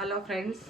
Hello friends,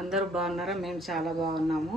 అందరూ బాగున్నారా? మేము చాలా బాగున్నాము.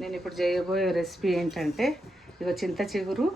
నేను ఇప్పుడు చేయబోయే రెసిపీ ఏంటంటే ఇక చింత చిగురు.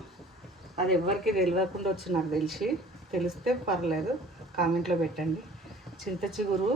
అది ఎవరికి తెలియకుండా వచ్చి నాకు తెలిస్తే పర్లేదు, కామెంట్లో పెట్టండి. చింత చిగురు,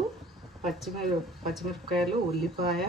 పచ్చిమిరపకాయలు, ఉల్లిపాయ,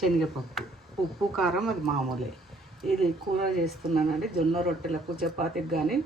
శనగపప్పు, ఉప్పు, కారం అది మామూలే. ఇది కూర చేస్తున్నానండి. జొన్న రొట్టెలకు, చపాతీకి కానీ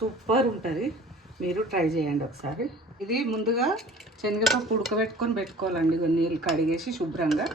సూపర్ ఉంటుంది. మీరు ట్రై చేయండి ఒకసారి. ఇది ముందుగా శనగపప్పు ఉడకబెట్టుకొని పెట్టుకోవాలండి. నీళ్ళు కడిగేసి శుభ్రంగా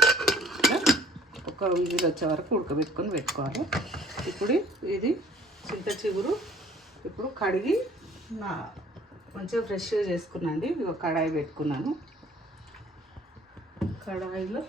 ఒక విజిల్ వచ్చే వరకు ఉడకబెట్టుకొని పెట్టుకోవాలి. ఇప్పుడు ఇది చింత చిగురు ఇప్పుడు కడిగి మంచిగా ఫ్రెష్గా చేసుకున్నాండి. ఒక కడాయి పెట్టుకున్నాను. కడాయిలో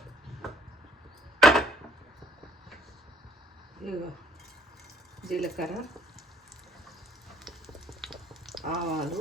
ఇక జీలకర్ర, ఆవాలు,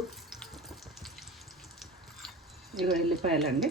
ఇక ఎల్లిపాయలండి.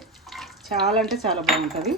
చాలా అంటే చాలా బాగుంటుంది.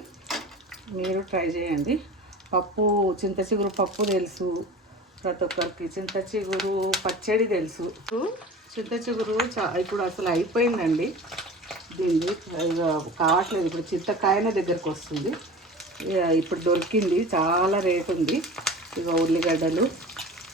మీరు ట్రై చేయండి. పప్పు, చింత చిగురు పప్పు తెలుసు ప్రతి ఒక్కరికి. చింత చిగురు పచ్చడి తెలుసు. చింత చిగురు ఇప్పుడు అసలు అయిపోయిందండి. దీన్ని కావట్లేదు. ఇప్పుడు చింతకాయనే దగ్గరకు వస్తుంది. ఇప్పుడు దొరికింది, చాలా రేటు ఉంది. ఇక ఉల్లిగడ్డలు,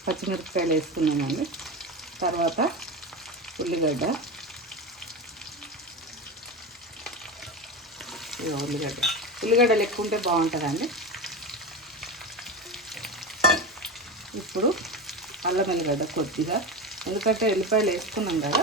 పచ్చిమిరపకాయలు వేసుకున్నానండి. తర్వాత ఉల్లిగడ్డలు ఎక్కువ ఉంటే బాగుంటుందండి. ఇప్పుడు అల్లం ఎల్లిగడ్డ కొద్దిగా, ఎందుకంటే ఎల్లిపాయలు వేసుకున్నాం కదా,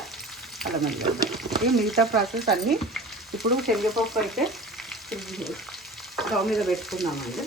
అల్లం ఎల్లిగడ్డ. ఇక మిగతా ప్రాసెస్ అన్నీ ఇప్పుడు శనగపప్పు అయితే స్టవ్ మీద పెట్టుకున్నామండి.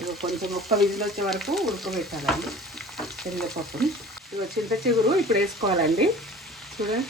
ఇక కొంచెం ఒక్క విజిల్ వచ్చే వరకు ఉడకబెట్టాలండి శనగపప్పుని. ఇక చింత చిగురు ఇప్పుడు వేసుకోవాలండి. చూడండి,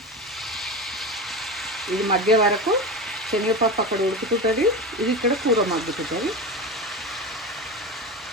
ఇది మగ్గే వరకు శనగపప్పు అక్కడ ఉడుకుతుంటుంది, ఇది ఇక్కడ కూర మగ్గుతుంటుంది.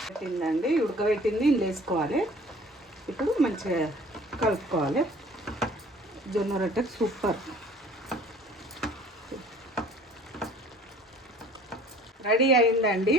పెట్టిందండి, ఉడకబెట్టింది ఇందులో వేసుకోవాలి. ఇప్పుడు మంచిగా కలుపుకోవాలి. జొన్న రొట్టె సూపర్ రెడీ అయిందండి.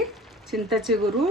చింత చిగురు,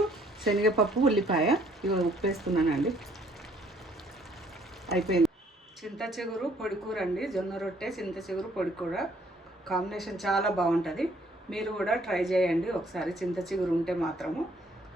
శనగపప్పు, ఉల్లిపాయ. ఇవి ఉప్పు వేస్తున్నానండి. అయిపోయింది. చింత చిగురు పొడి కూర అండి. జొన్న రొట్టె, చింత చిగురు పొడి కూర కాంబినేషన్ చాలా బాగుంటుంది. మీరు కూడా ట్రై చేయండి ఒకసారి. చింత చిగురు ఉంటే మాత్రము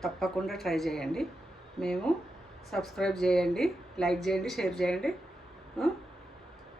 తప్పకుండా ట్రై చేయండి. మేము సబ్స్క్రైబ్ చేయండి, లైక్ చేయండి, షేర్ చేయండి.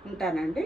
ఉంటానండి.